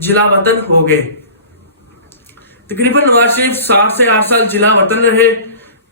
जिला वतन हो गए। तकरीबन नवाज शरीफ 7 से 8 साल जिला वतन रहे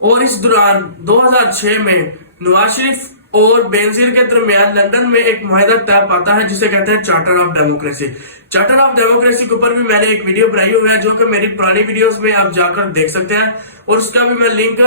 और इस दौरान 2006 में नवाज शरीफ और बेनजीर के दरमियान लंदन में एक मुआहदा तय पाता है जिसे कहते हैं charter of democracy. Charter of democracy के ऊपर भी मैंने एक वीडियो बनाई हुई है जो कि मेरी पुरानी वीडियोस में आप जाकर देख सकते हैं और उसका भी मैं लिंक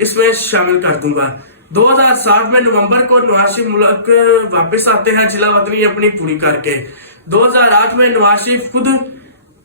इसमें शामिल कर दूंगा। 2007 में नवंबर को नवाज शरीफ मुल्क वापस आते हैं जिला वतनी अपनी पूरी करके। 2008 में नवाज शरीफ खुद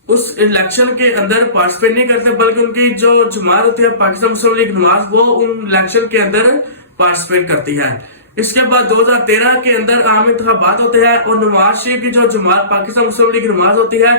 उस इलेक्शन के अंदर पार्टिसिपेट नहीं करते बल्कि उनकी जो जमात होती है पाकिस्तान मुस्लिम लीग नवाज वो उन इलेक्शन के अंदर पार्टिसिपेट करती है। इसके बाद 2013 के अंदर आम इंतखाबात होते हैं और नवाज शरीफ की जो जमात पाकिस्तान मुस्लिम लीग नवाज होती है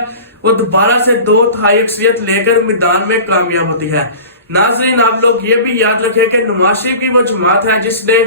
वो दोबारा से 2/3 अक्सरियत लेकर मैदान में कामयाब होती है। नाजरीन, आप लोग ये भी याद रखें कि नवाज शरीफ की वो जमात है जिसने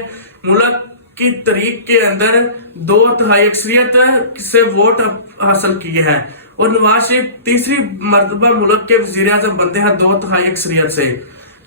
मुल्क की तरीक के अंदर 2/3 अक्सरियत से वोट हासिल किए हैं और नवाज शरीफ तीसरी मर्तबा मुल्क के वजीर आजम बनते हैं 2/3 अक्सरियत से।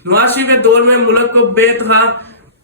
नवाज शरीफ के दौर में मुल्क को बेतहा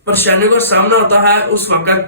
परेशानियों का सामना होता है उस वक्त,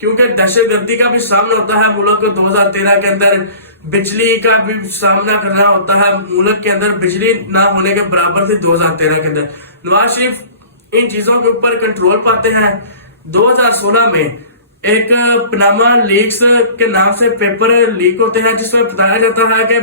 क्योंकि दहशत गर्दी का भी सामना होता है मुल्क को। 2013 के अंदर बिजली का भी सामना करना होता है, मुल्क के अंदर बिजली ना होने के बराबर थी 2013 के अंदर। नवाज शरीफ इन चीजों के ऊपर कंट्रोल पाते हैं। 2016 में एक पनामा लीक्स के नाम से पेपर लीक होते हैं जिसमें बताया जाता है कि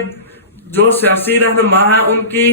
जो सियासी रहनुमा है उनकी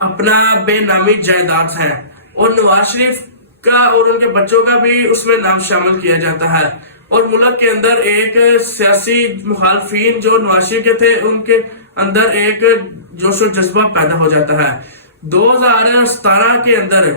अपना बेनामी जायदाद है और नवाज शरीफ का और उनके बच्चों का भी उसमें नाम शामिल किया जाता है और मुल्क के अंदर एक सियासी मुखालफिन जो नवाज शरीफ के थे उनके अंदर एक जोश और जज्बा पैदा हो जाता है। 2017 के अंदर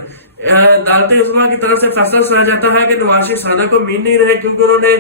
अदालत उज़्मा की तरफ से फैसला सुनाया जाता है कि नवाज शरीफ सादा को मीन नहीं रहे क्योंकि उन्होंने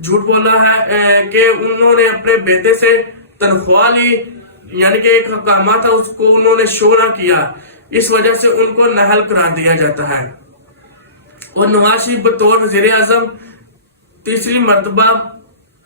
झूठ बोला है कि उन्होंने अपने बेटे से तनख्वाह ली, यानी कि एक हकामा था उसको उन्होंने शो ना किया, इस वजह से उनको नाअहल करार दिया जाता है और नवाज शरीफ बतौर वजीर आजम तीसरी मर्तबा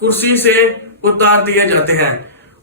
कुर्सी से उतार दिए जाते हैं।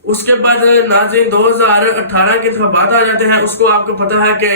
उसके बाद नाज़रीन 2018 के इंतखाबात आ जाते हैं। उसको आपको पता है कि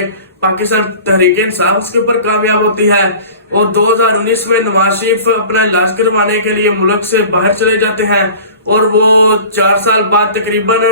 पाकिस्तान तहरीक इंसाफ उसके ऊपर कामयाब होती है और 2019 में नवाज शरीफ अपना इलाज करवाने के लिए मुल्क से बाहर चले जाते हैं और वो 4 साल बाद तकरीबन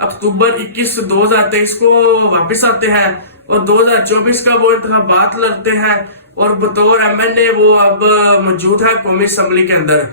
अक्टूबर 21 2023 को वापस आते हैं और 2024 का वो इंतखाबात लड़ते हैं और बतौर MNA वो अब मौजूद है कौमी असम्बली के अंदर।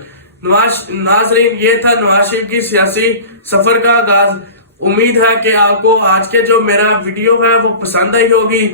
नाजरीन, ये था नवाज शरीफ की सियासी सफर का आगाज। उम्मीद है कि आपको आज के जो मेरा वीडियो है वो पसंद आई होगी,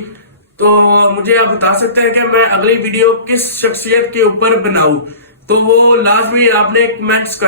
तो मुझे आप बता सकते हैं कि मैं अगली वीडियो किस शख्सियत के ऊपर बनाऊं, तो वो लाजमी आपने कमेंट्स